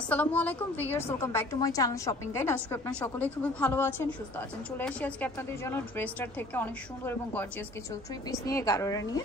আসসালামু আলাইকুম viewers, welcome back to my channel shopping guide. আজকে আপনারা সকলেই খুবই ভালো আছেন, সুস্থ আছেন। চলে আসি আজকে আপনাদের জন্য ড্রেসটার থেকে অনেক সুন্দর এবং গর্জিয়াস কিছু 3 পিস নিয়ে গারোরা নিয়ে।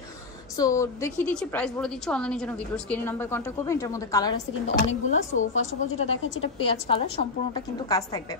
সো দেখিয়ে দিচ্ছি, প্রাইস বলে দিচ্ছি। অনলাইনের জন্য ভিডিওর স্ক্রিনে নাম্বার কন্ট্যাক্ট করবেন। এটার মধ্যে কালার আছে কিন্তু অনেকগুলো। সো ফার্স্ট অফ অল যেটা দেখাচ্ছি, এটা পেঁয়াজ কালার, সম্পূর্ণটা কিন্তু কাজ থাকবে,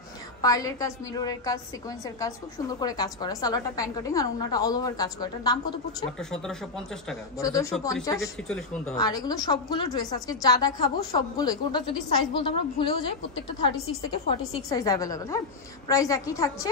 পার্লের কাজ, মিররের কাজ, সিকোয়েন্সের কাজ, খুব সুন্দর করে কাজ করা। সালোয়ারটা প্যান্ট কাটিং আর ওন্নাটা অল ওভার কাজ করা। এটার দাম কত পড়ছে? মাত্র 1750 টাকা। 1750 থেকে 46 পর্যন্ত হবে। আর এগুলো সবগুলো ড্রেস আজকে যা দেখাবো সবগুলোই, কোনটা যদি সাইজ বলতে আমরা ভুলেও যাই, প্রত্যেকটা 36 থেকে 46 সাইজ अवेलेबल। হ্যাঁ, প্রাইস একই থাকছে।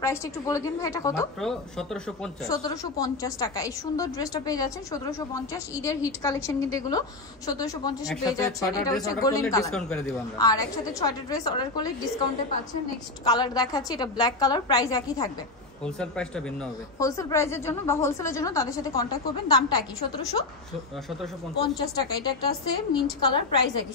প্রাইসটা একটু বলে দিন ভাই, এটা কত? মাত্র 1750। 1750 টাকা। এই সুন্দর ড্রেসটা পেয়ে যাচ্ছেন 1750। ঈদের হিট কালেকশন কিন্তু এগুলো 1750 এ পেয়ে যাচ্ছেন। এটা হচ্ছে গোল্ডেন কালার, ডিসকাউন্ট করে দিব আমরা। আর একসাথে 6টা ড্রেস অর্ডার করলে ডিসকাউন্টে পাচ্ছেন। নেক্সট কালার দেখাচ্ছি, এটা ব্ল্যাক কালার। প্রাইস একই থাকবে, হোলসেল প্রাইসটা ভিন্ন হবে। হোলসেল প্রাইসের জন্য বা হোলসেলের জন্য তাদের সাথে কন্টাক্ট করবেন। দামটা একই, 1750 টাকা। এটা একটা আছে মিন্ট কালার, প্রাইস একই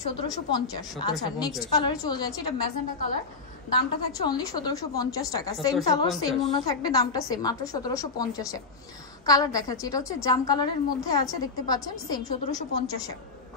1750। আচ্ছা, নেক্সট কালারে চলে যাচ্ছি, এটা ম্যাজেন্টা কালার। দামটা থাকছে অনলি 1750 টাকা। সেম সালোয়ার, সেম ওড়না থাকবে, দামটা সেম, মাত্র 1750 এ। কালার দেখাচ্ছি, এটা হচ্ছে জাম কালারের মধ্যে আছে, দেখতে পাচ্ছেন, সেম 1750 এ।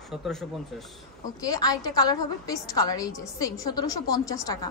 1750। ওকে, আরেকটা কালার হবে পেস্ট কালার, এই যে সেম 1750 টাকা।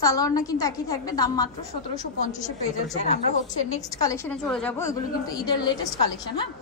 সালোয়ার না কিন্তু একই থাকবে, দাম মাত্র 1750 এ পেয়ে যাচ্ছেন। আমরা হচ্ছে নেক্সট কালেকশনে চলে যাব। এগুলো কিন্তু ঈদের লেটেস্ট কালেকশন। হ্যাঁ,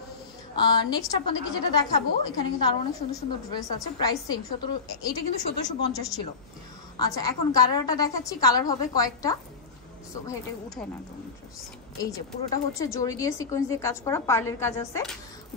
নেক্সট আপনাদেরকে যেটা দেখাবো, এখানে কিন্তু আরো অনেক সুন্দর সুন্দর ড্রেস আছে। প্রাইস সেম 17, এটা কিন্তু 1750 ছিল। আচ্ছা, এখন গারারাটা দেখাচ্ছি, কালার হবে কয়েকটা। সো এটা উঠায় না ড্রেস। এই যে পুরোটা হচ্ছে জড়ি দিয়ে সিকোয়েন্স দিয়ে কাজ করা, পার্লের কাজ আছে,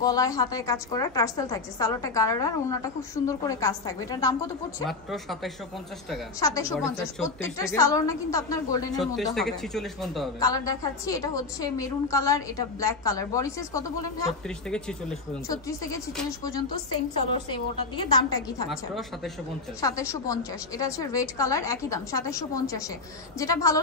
গলায় হাতায় কাজ করা, টার্সেল থাকছে। সালোয়ারটা গারারার, ওন্নাটা খুব সুন্দর করে কাজ থাকবে। এটার দাম কত পড়ছে? মাত্র 2750 টাকা। 2750। প্রত্যেকটা সালোয়ার না কিন্তু আপনার গোল্ডেনের মধ্যে হবে। 36 থেকে 46 পর্যন্ত হবে। কালার দেখাচ্ছি, এটা হচ্ছে মেরুন কালার, এটা ব্ল্যাক কালার। বডি সাইজ কত বলেন ভাই? 36 থেকে 46 পর্যন্ত। 36 থেকে 46 পর্যন্ত। সেম সালোয়ার, সেম ওটা দিয়ে, দামটা কি থাকছে? মাত্র 2750। 2750। এটা হচ্ছে রেড কালার, একই দাম 2750 এ। যেটা ভালো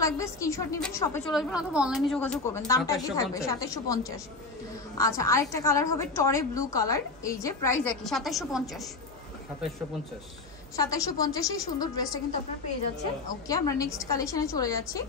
লাগবে স্ক্রিনশট নেবেন, শপে চলে আসবেন অথবা অনলাইনে যোগাযোগ করবেন, দামটা কি থাকবে? 2750। আচ্ছা, আরেকটা কালার হবে টরে ব্লু কালার, এই যে প্রাইস একই 2750। 2750 এই সুন্দর ড্রেসটা কিন্তু আপনারা পেয়ে যাচ্ছেন। ওকে, আমরা নেক্সট কালেকশনে চলে যাচ্ছি।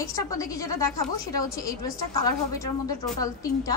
নেক্সট আপনাদেরকে যেটা দেখাবো সেটা হচ্ছে এই ড্রেসটা। কালার হবে এটার মধ্যে টোটাল 3টা।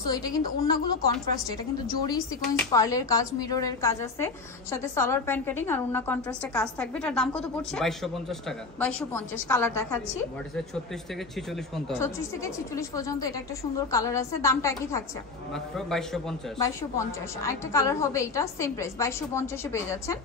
সো এটা কিন্তু ওড়নাগুলো কন্ট্রাস্ট, এটা কিন্তু জরি সিকোয়েন্স পার্লের কাজ, মিররের কাজ আছে, সাথে সালোয়ার প্যান্ট কাটিং আর ওড়না কন্ট্রাস্টে কাজ থাকবে। এটার দাম কত পড়ছে? 2250 টাকা। 2250। কালার দেখাচ্ছি, বডি সাইজ 36 থেকে 46 পর্যন্ত হবে। 36 থেকে 46 পর্যন্ত। এটা একটা সুন্দর কালার আছে, দামটা একই থাকছে, মাত্র 2250। 2250। আরেকটা কালার হবে এটা, সেম প্রাইস 2250 এ পেয়ে যাচ্ছেন।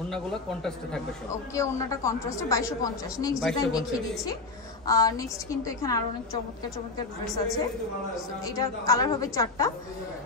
ওন্নাগুলো কন্ট্রাস্টে থাকবে সব। ওকে, ওন্নাটা কন্ট্রাস্টে 2250। নেক্সট ডিজাইন দেখিয়ে দিচ্ছি। নেক্সট কিন্তু এখানে আরো অনেক চমৎকার চমৎকার ড্রেস আছে। এটা কালার হবে 4টা।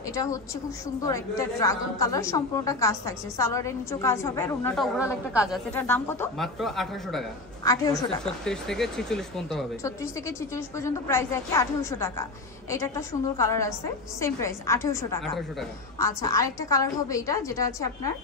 এটা হচ্ছে খুব সুন্দর একটা ড্রাগন কালার, সম্পূর্ণটা কাজ থাকছে, সালোয়ারের নিচেও কাজ হবে আর ওন্নাটা ওভারঅল একটা কাজ আছে। এটার দাম কত? মাত্র 1800 টাকা। 1800 টাকা। 36 থেকে 46 পর্যন্ত হবে। 36 থেকে 46 পর্যন্ত। প্রাইস একই, 1800 টাকা। এটা একটা সুন্দর কালার আছে, সেম প্রাইস 1800 টাকা। 1800 টাকা। আচ্ছা, আরেকটা কালার হবে এটা, যেটা আছে আপনার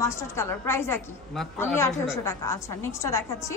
মাস্টার্ড কালার, প্রাইস একই, মাত্র 1800 টাকা। আচ্ছা, নেক্সটটা দেখাচ্ছি,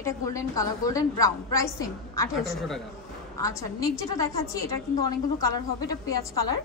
এটা golden colour, golden brown, price same 1800 টাকা। আচ্ছা, নেক্সট যেটা দেখাচ্ছি, এটা কিন্তু অনেকগুলো কালার হবে। এটা পেঁয়াজ কালার,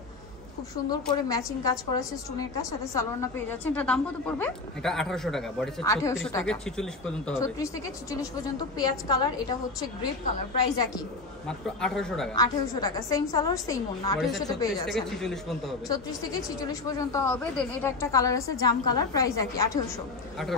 খুব সুন্দর করে ম্যাচিং কাজ করা আছে, স্টোনের কাজ, সাথে সালোয়ার না পেয়ে যাচ্ছে। এটার দাম কত পড়বে? এটা 1800 টাকা। বডি সাইজ 36 থেকে 46 পর্যন্ত হবে। 36 থেকে 46 পর্যন্ত। পেঁয়াজ কালার, এটা হচ্ছে গ্রেপ কালার, প্রাইস একই, মাত্র 1800 টাকা। 1800 টাকা। সেম সালোয়ার, সেম ওড়না, 1800 তে পেয়ে যাচ্ছেন। 36 থেকে 46 পর্যন্ত হবে। 36 থেকে 46 পর্যন্ত হবে। দেন এটা একটা কালার আছে জাম কালার, প্রাইস একই, 1800।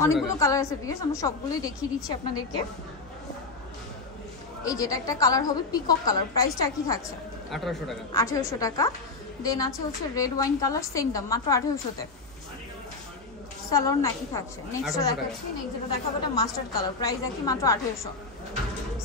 অনেকগুলো কালার আছে ভিউয়ার্স, আমরা সবগুলোই দেখিয়ে দিচ্ছি আপনাদেরকে। এই যেটা একটা কালার হবে পিকক কালার, প্রাইসটা একই থাকছে, 1800 টাকা। 1800 টাকা। দেন আছে হচ্ছে রেড ওয়াইন কালার, সেম দাম, মাত্র 1800 তে। সালোয়ার নাকি থাকছে। নেক্সট দেখাচ্ছি, নেক্সট যেটা দেখাবো এটা মাস্টার্ড কালার, প্রাইস একই, মাত্র 1800।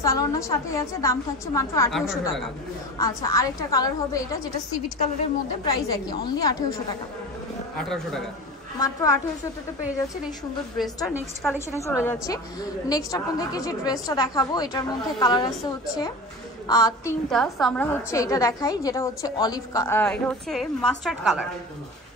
সালোয়ারের সাথে আছে, দাম থাকছে মাত্র 1800 টাকা। আচ্ছা, আরেকটা কালার হবে এটা, যেটা সিভিট কালারের মধ্যে, প্রাইস একই, অনলি 1800 টাকা। 1800 টাকা। মাত্র 1800 টাকাতে পেয়ে যাচ্ছেন এই সুন্দর ড্রেসটা। নেক্সট কালেকশনে চলে যাচ্ছি। নেক্সট আপনাদেরকে যে ড্রেসটা দেখাবো, এটার মধ্যে কালার আছে হচ্ছে 3টা। সো আমরা হচ্ছে এটা দেখাই, যেটা হচ্ছে অলিভ, এটা হচ্ছে মাস্টার্ড কালার,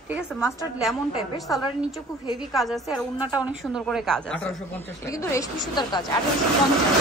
ঠিক আছে, মাস্টার্ড লেমন টাইপের। সালোয়ারের নিচে খুব হেভি কাজ আছে আর ওন্নাটা অনেক সুন্দর করে কাজ আছে। 1850 টাকা। এটা কিন্তু রেশমি সুতার কাজ, 1850।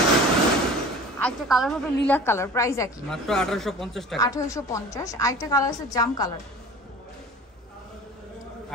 আরেকটা কালার হবে লিলাক কালার, প্রাইস একই, মাত্র 1850 টাকা। 1850। আরেকটা কালার আছে জাম কালার,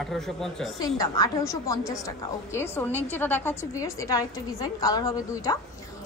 1850 সেম দাম, 1850 টাকা। ওকে, সো নেক্সট যেটা দেখাচ্ছি ভিউয়ার্স, এটা আরেকটা ডিজাইন, কালার হবে 2টা।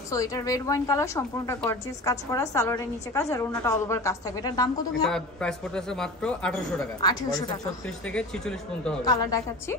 সো এটা রেড ওয়াইন কালার, সম্পূর্ণটা গর্জিয়াস কাজ করা, সালোয়ারের নিচে কাজ আর ওনাটা অল ওভার কাজ থাকবে। এটার দাম কত ভাইয়া? এটা প্রাইস পড়তেছে মাত্র 1800 টাকা। 1800 টাকা। 36 থেকে 46 পর্যন্ত হবে। কালার দেখাচ্ছি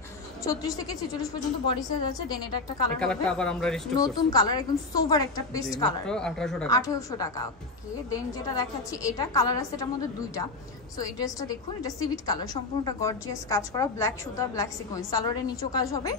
34 থেকে 46 পর্যন্ত বডি সাইজ আছে। দেন এটা একটা কালার হবে, কালারটা আবার আমরা রিস্টক করছি, নতুন কালার, একদম সোভার একটা পেস্ট কালার, মাত্র 1800 টাকা। 1800 টাকা। ওকে, দেন যেটা দেখাচ্ছি এটা কালার আছে, এটার মধ্যে দুইটা। সো এই ড্রেসটা দেখুন, এটা সিভিট কালার, সম্পূর্ণটা গর্জিয়াস কাজ করা, ব্ল্যাক সুতা, ব্ল্যাক সিকোয়েন্স, সালোয়ারের নিচেও কাজ হবে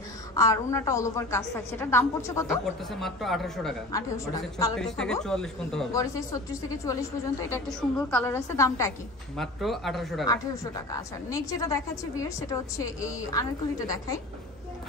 আর ওনাটা অল ওভার কাজ থাকছে। এটার দাম পড়ছে কত? পড়তেছে মাত্র 1800 টাকা। 1800 টাকা। 36 থেকে 44 পর্যন্ত হবে। বডি সাইজ 36 থেকে 44 পর্যন্ত। এটা একটা সুন্দর কালার আছে, দামটা কি? মাত্র 1800 টাকা। 1800 টাকা। আচ্ছা, নেক্সট যেটা দেখাচ্ছি ভিউয়ার, সেটা হচ্ছে এই আনারকলিটা দেখাই।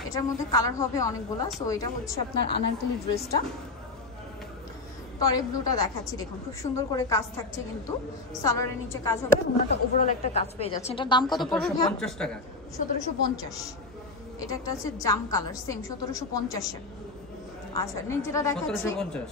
এটার মধ্যে কালার হবে অনেকগুলা। সো এটা হচ্ছে আপনার আনারকলি ড্রেসটা, টরে ব্লুটা দেখাচ্ছি, দেখুন খুব সুন্দর করে কাজ থাকছে, কিন্তু সালোয়ারের নিচে কাজ হবে, ওনাটা ওভারঅল একটা কাজ পেয়ে যাচ্ছে। এটার দাম কত পড়বে? 1750 টাকা। 1750। এটা একটা আছে জাম কালার, সেম 1750 এর। আচ্ছা, নেক্সট যেটা দেখাচ্ছি 1750,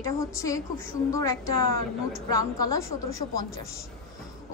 এটা হচ্ছে খুব সুন্দর একটা নোট ব্রাউন কালার, 1750।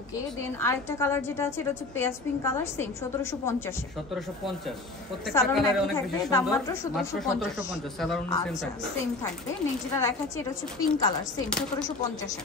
ওকে, দেন আরেকটা কালার যেটা আছে, এটা হচ্ছে পেঁয়াজ পিঙ্ক কালার, সেম 1750 এ। 1750 প্রত্যেকটা কালারে অনেক বেশি সুন্দর। দাম মাত্র মাত্র 1750, সালোয়ার অন্য সেম থাকবে। সেম থাকবে। নেক্সট যেটা দেখাচ্ছি, এটা হচ্ছে পিঙ্ক কালার, সেম 1750 এ।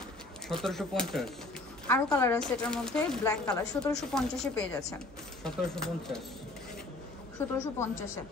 1750 আরো কালার আছে এটার মধ্যে, ব্ল্যাক কালার, 1750 এ পেয়ে যাচ্ছেন। 1750 1750 এ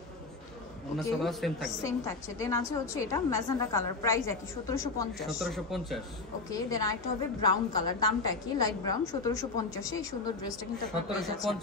অন্য সালোয়ার সেম থাকবে। সেম থাকছে। দেন আছে হচ্ছে এটা ম্যাজেন্ডা কালার, প্রাইস একই 1750। 1750। ওকে, দেন আরেকটা হবে ব্রাউন কালার, দামটা কি? লাইট ব্রাউন, 1750 এ। এই সুন্দর ড্রেসটা কিন্তু আপনারা পেয়ে যাচ্ছেন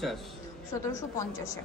1750 এ।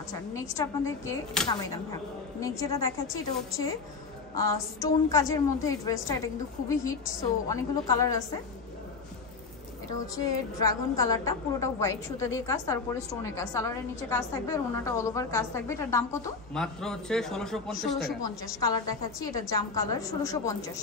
আচ্ছা, নেক্সট আপনাদেরকে নামাই দাম। হ্যাঁ, নেক্সট যেটা দেখাচ্ছি, এটা হচ্ছে স্টোন কাজের মধ্যে এই ড্রেসটা, এটা কিন্তু খুবই হিট। সো অনেকগুলো কালার আছে। এটা হচ্ছে ড্রাগন কালারটা, পুরোটা হোয়াইট সুতা দিয়ে কাজ, তারপরে স্টোনের কাজ, সালোয়ারের নিচে কাজ থাকবে আর ওনাটা অল ওভার কাজ থাকবে। এটার দাম কত? মাত্র হচ্ছে 1650 টাকা। 1650। কালার দেখাচ্ছি, এটা জাম কালার, 1650।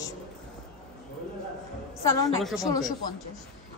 সালোয়ার 1650।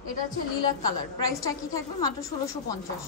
এটা হচ্ছে লিলাক কালার, প্রাইসটা কি থাকবে? মাত্র 1650।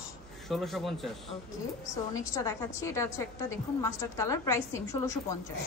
1650। ওকে, সো নেক্সটটা দেখাচ্ছি, এটা হচ্ছে একটা দেখুন mustard colour, price same 1650।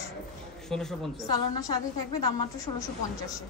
1650 salwar সাথে থাকবে, দাম মাত্র 1650 এ।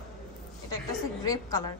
এটা একটা আছে গ্রেপ কালার,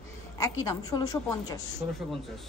একই দাম 1650। 1650।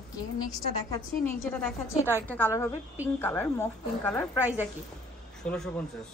ওকে, নেক্সটটা দেখাচ্ছি। নেক্সট যেটা দেখাচ্ছি, এটা একটা কালার হবে pink colour, mauve pink colour, price একই 1650।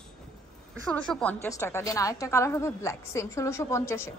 1650 টাকা। দেন আরেকটা কালার হবে ব্ল্যাক, সেম 1650 এ।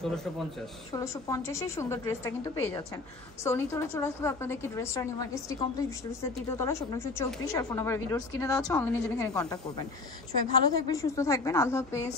1650। 1650 এ সুন্দর ড্রেসটা কিন্তু পেয়ে যাচ্ছেন। সো নিতলে চলে আসবে আপনাদেরকে ড্রেসটা নিউ মার্কেট সিটি কমপ্লেক্স বিশ্ববিদ্যালয়ের তৃতীয় তলা, স্বপ্ন 34। আর ফোন নাম্বার ভিডিওস কিনে দেওয়া আছে, অনলাইনে জন্য এখানে কন্ট্যাক্ট করবেন। সবাই ভালো থাকবেন, সুস্থ থাকবেন, আল্লাহ হাফেজ।